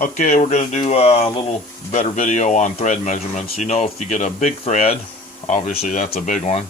Okay, we're going to do a little better video on thread measurements. You know, if you get a big thread, obviously that's a big one,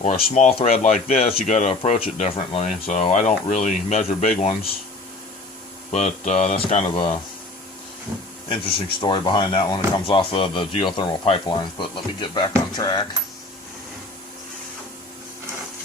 or a small thread like this, you got to approach it differently. So I don't really measure big ones, but that's kind of a interesting story behind that one. It comes off of the geothermal pipelines. But let me get back on track.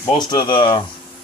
Most of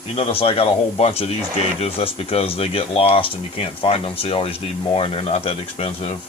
you notice I got a whole bunch of these gauges. That's because they get lost and you can't find them, so you always need more, and they're not that expensive.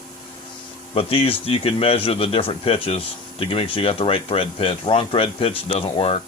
But these, you can measure the different pitches to make sure you got the right thread pitch. Wrong thread pitch doesn't work.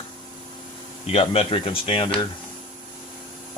You got metric and standard.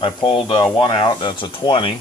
I pulled one out, that's a 20.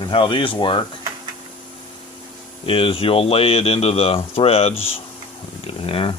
And how these work is you'll lay it into the threads. Let me get it here.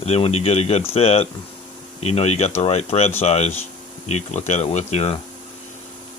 And then when you get a good fit, you know you got the right thread size. You can look at it with your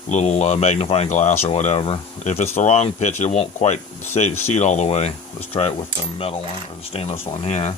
little magnifying glass or whatever. If it's the wrong pitch, it won't quite see it all the way. Let's try it with the metal one, or the stainless one here.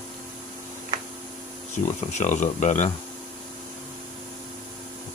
See which one shows up better.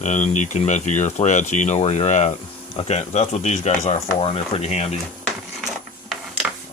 And you can measure your thread so you know where you're at. Okay, that's what these guys are for, and they're pretty handy.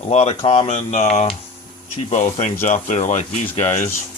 A lot of common cheapo things out there like these guys,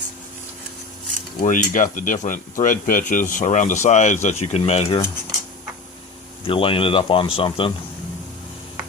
where you got the different thread pitches around the sides that you can measure if you're laying it up on something.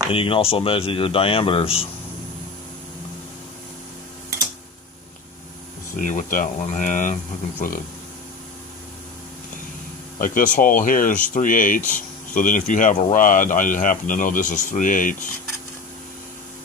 And you can also measure your diameters. Let's see with that one here, looking for the, like this hole here is 3/8, so then if you have a rod, I happen to know this is 3/8,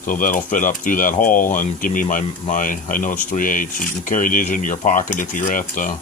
so that'll fit up through that hole and give me my I know it's 3/8. You can carry these in your pocket if you're at the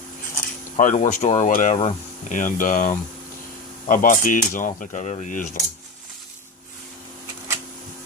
hardware store or whatever. And I bought these and I don't think I've ever used them.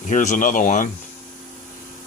Here's another one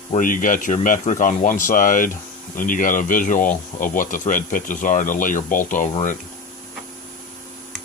where you got your metric on one side and you got a visual of what the thread pitches are to lay your bolt over it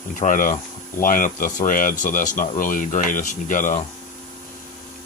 and try to line up the thread. So that's not really the greatest. You got a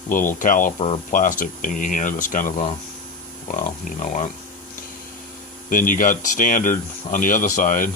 little caliper plastic thingy here that's kind of a, well, you know what. Then you got standard on the other side.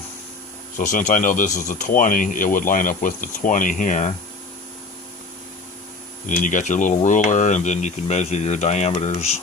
So since I know this is the 20, it would line up with the 20 here. And then you got your little ruler, and then you can measure your diameters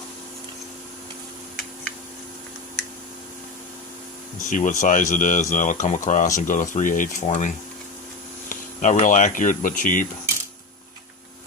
and see what size it is, and that'll come across and go to 3/8 for me. Not real accurate, but cheap.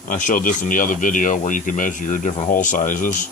I showed this in the other video where you can measure your different hole sizes.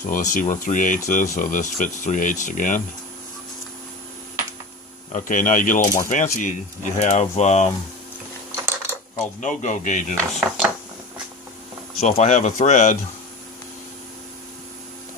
So let's see where 3/8 is. So this fits 3/8 again. Okay, now you get a little more fancy. You have called no-go gauges. So if I have a thread,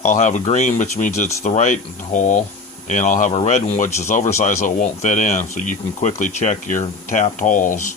I'll have a green, which means it's the right hole, and I'll have a red one, which is oversized, so it won't fit in. So you can quickly check your tapped holes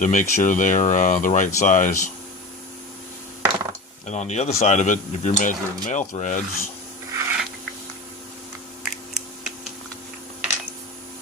to make sure they're the right size. And on the other side of it, if you're measuring male threads,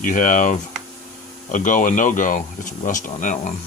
you have a go and no-go. It's rust on that one.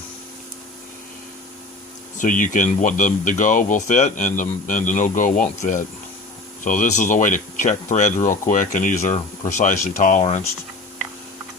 So you can, what the go will fit and the no-go won't fit. So this is a way to check threads real quick, and these are precisely toleranced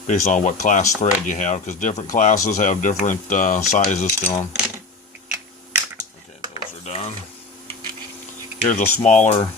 based on what class thread you have, because different classes have different sizes to them. Okay, those are done. Here's a smaller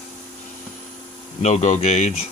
no-go gauge.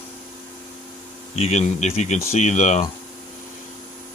You can, if you can see the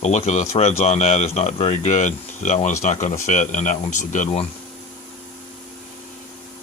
look of the threads on that is not very good. That one's not going to fit, and that one's the good one.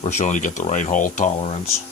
We're showing you get the right hole tolerance.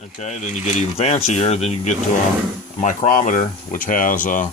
Okay, then you get even fancier. Then you get to a micrometer, which has a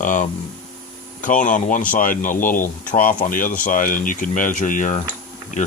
cone on one side and a little trough on the other side, and you can measure your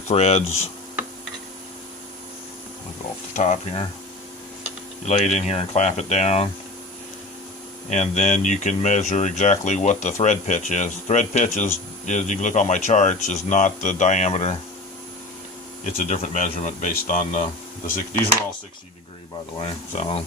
threads. I'll go off the top here. You lay it in here and clamp it down, and then you can measure exactly what the thread pitch is. Thread pitch is you can look on my charts, is not the diameter. It's a different measurement based on these are all 60 degree, by the way. So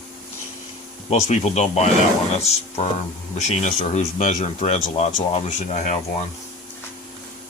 most people don't buy that one. That's for machinists or who's measuring threads a lot. So obviously I have one.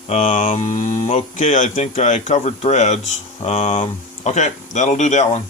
Okay, I think I covered threads. Okay, that'll do that one.